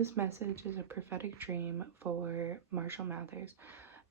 this message is a prophetic dream for Marshall Mathers,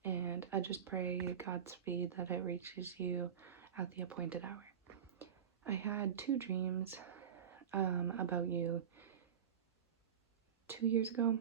and I just pray Godspeed that it reaches you at the appointed hour. I had two dreams about you 2 years ago,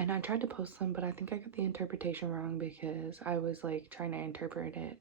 and I tried to post them, but I think I got the interpretation wrong because I was like trying to interpret it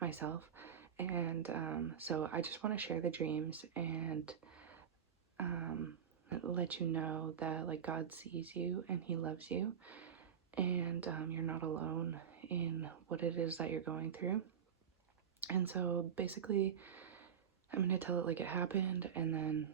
myself. And so I just want to share the dreams and let you know that like God sees you and he loves you, and you're not alone in what it is that you're going through. And so basically I'm going to tell it like it happened and then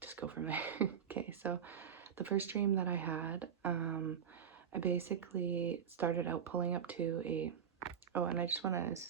just go from there. Okay, so the first dream that I had, I basically started out pulling up to and I just want to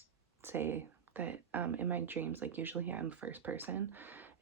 say that in my dreams, like usually I'm first person,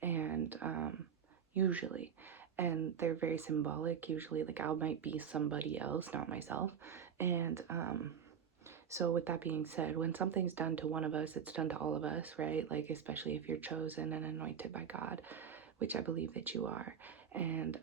and and they're very symbolic. Usually like I might be somebody else, not myself. And so with that being said, when something's done to one of us, it's done to all of us, right? Like especially if you're chosen and anointed by God, which I believe that you are. And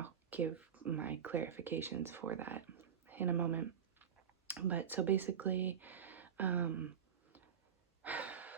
I'll give my clarifications for that in a moment. But so basically,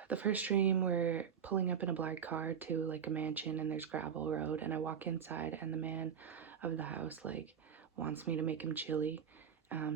the first dream, we're pulling up in a black car to like a mansion and there's gravel road, and I walk inside and the man of the house like wants me to make him chili.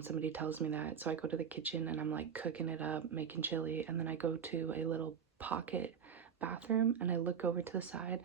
Somebody tells me that, so I go to the kitchen and I'm like cooking it up, making chili, and then I go to a little pocket bathroom and I look over to the side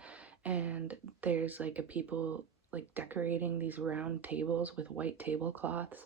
and there's like a people like decorating these round tables with white tablecloths,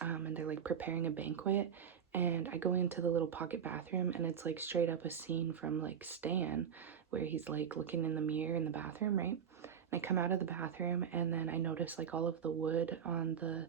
and they're like preparing a banquet. And I go into the little pocket bathroom and it's like straight up a scene from like Stan, where he's like looking in the mirror in the bathroom, right? And I come out of the bathroom and then I notice like all of the wood on the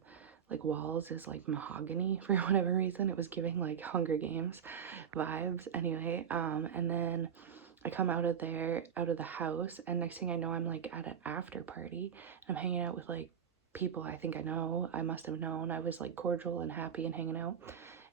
like walls is like mahogany for whatever reason. It was giving like Hunger Games vibes anyway. And then I come out of the house, and next thing I know I'm like at an after party. I'm hanging out with like people I think I know. I must have known. I was like cordial and happy and hanging out.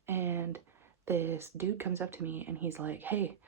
And this dude comes up to me and he's like, hey,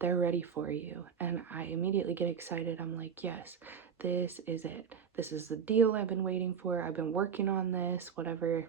they're ready for you. And I immediately get excited. I'm like, yes, this is it. This is the deal I've been waiting for. I've been working on this, whatever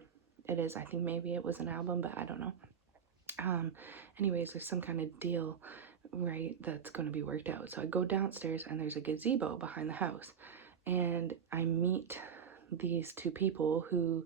it is. I think maybe it was an album, but I don't know. Anyways, there's some kind of deal, right, that's going to be worked out. So I go downstairs and there's a gazebo behind the house, and I meet these two people who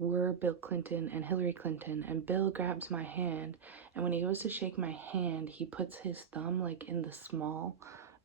were Bill Clinton and Hillary Clinton, and Bill grabs my hand, and when he goes to shake my hand, he puts his thumb like in the small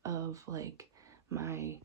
of like my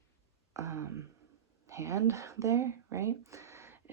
hand there, right,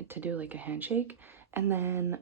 to do like a handshake. And then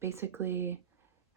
basically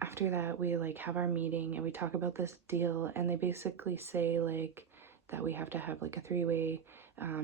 after that we like have our meeting and we talk about this deal, and they basically say like that we have to have like a three-way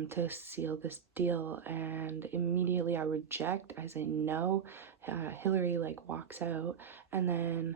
to seal this deal, and immediately I reject. I say no. Hillary like walks out, and then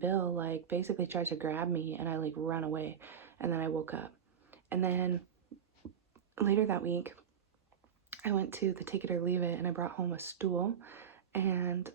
Bill like basically tries to grab me, and I like run away, and then I woke up. And then later that week I went to the Take It or Leave It, and I brought home a stool, and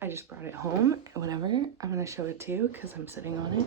I just brought it home, whatever. I'm gonna show it to you because I'm sitting on it.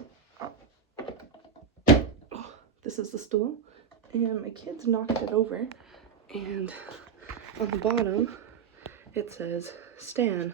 Oh, this is the stool, and my kids knocked it over, and on the bottom it says Stan,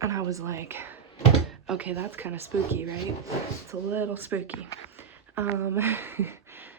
and I was like, okay, that's kind of spooky, right? It's a little spooky.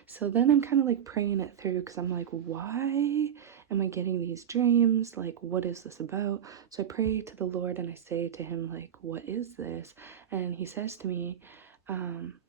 So then I'm kind of like praying it through, because I'm like, why am I getting these dreams? Like, what is this about? So I pray to the Lord and I say to him, like, what is this? And he says to me,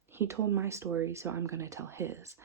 he told my story, so I'm gonna tell his.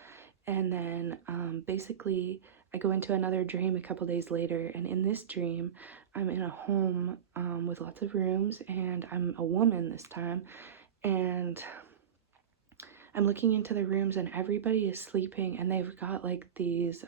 And then basically I go into another dream a couple days later, and in this dream I'm in a home with lots of rooms, and I'm a woman this time, and I'm looking into the rooms and everybody is sleeping, and they've got like these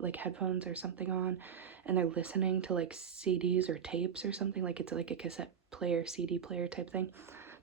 like headphones or something on, and they're listening to like CDs or tapes or something. Like it's like a cassette player, CD player type thing.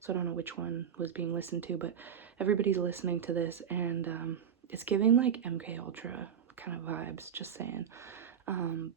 So I don't know which one was being listened to, but everybody's listening to this, and it's giving like MK Ultra kind of vibes, just saying.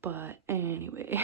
But anyway,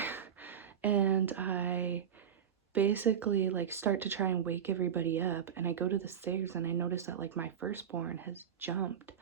and I basically like start to try and wake everybody up, and I go to the stairs and I notice that like my firstborn has jumped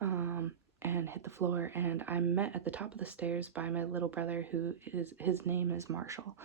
and hit the floor, and I'm met at the top of the stairs by my little brother, who is, his name is Marshall,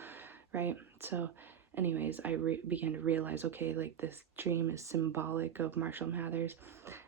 right? So anyways, I began to realize, okay, like this dream is symbolic of Marshall Mathers.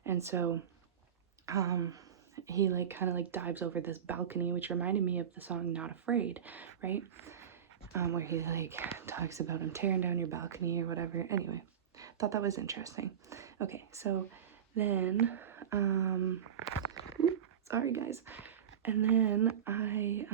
And so he like kind of like dives over this balcony, which reminded me of the song Not Afraid, right? Where he like talks about him tearing down your balcony or whatever. Anyway, thought that was interesting. Okay, so then sorry guys. And then I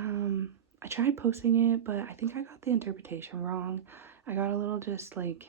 tried posting it, but I think I got the interpretation wrong. I got a little just like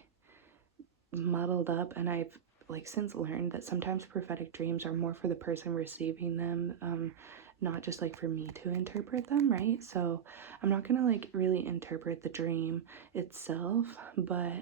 muddled up, and I've like since learned that sometimes prophetic dreams are more for the person receiving them, not just like for me to interpret them, right? So I'm not gonna like really interpret the dream itself, but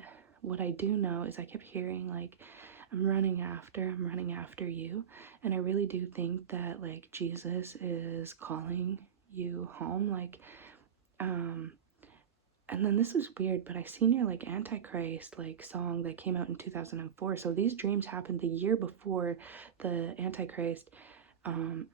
what I do know is I kept hearing like, I'm running after you. And I really do think that like Jesus is calling you home. Like, and then this is weird, but I seen your like Antichrist like song that came out in 2004. So these dreams happened the year before the Antichrist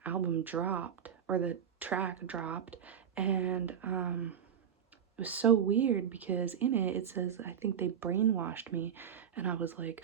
album dropped, or the track dropped. And it was so weird because in it says, I think they brainwashed me. And I was like,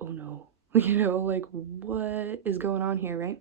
oh no, like what is going on here, right?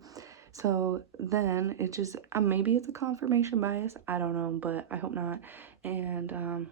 So then it just, maybe it's a confirmation bias, I don't know, but I hope not. And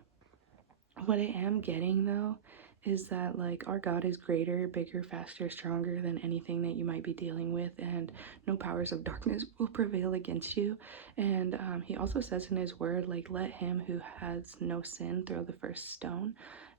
what I am getting though is that like our God is greater, bigger, faster, stronger than anything that you might be dealing with, and no powers of darkness will prevail against you. And he also says in his word, like, let him who has no sin throw the first stone.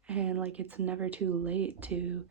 And like, it's never too late to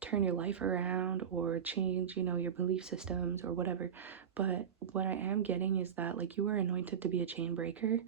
turn your life around or change, your belief systems or whatever. But what I am getting is that like you are anointed to be a chain breaker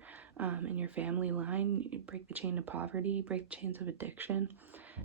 in your family line. You break the chain of poverty, break the chains of addiction,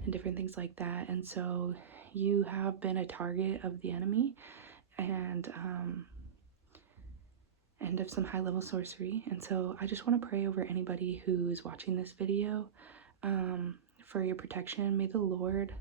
and different things like that. And so you have been a target of the enemy, and of some high level sorcery. And so I just want to pray over anybody who's watching this video for your protection. May the Lord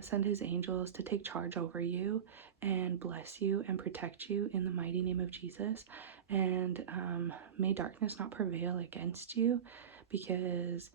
send his angels to take charge over you and bless you and protect you in the mighty name of Jesus. And may darkness not prevail against you, because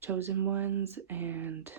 chosen ones and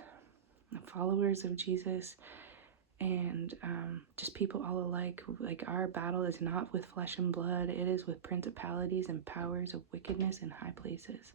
followers of Jesus and just people all alike, like our battle is not with flesh and blood, it is with principalities and powers of wickedness in high places.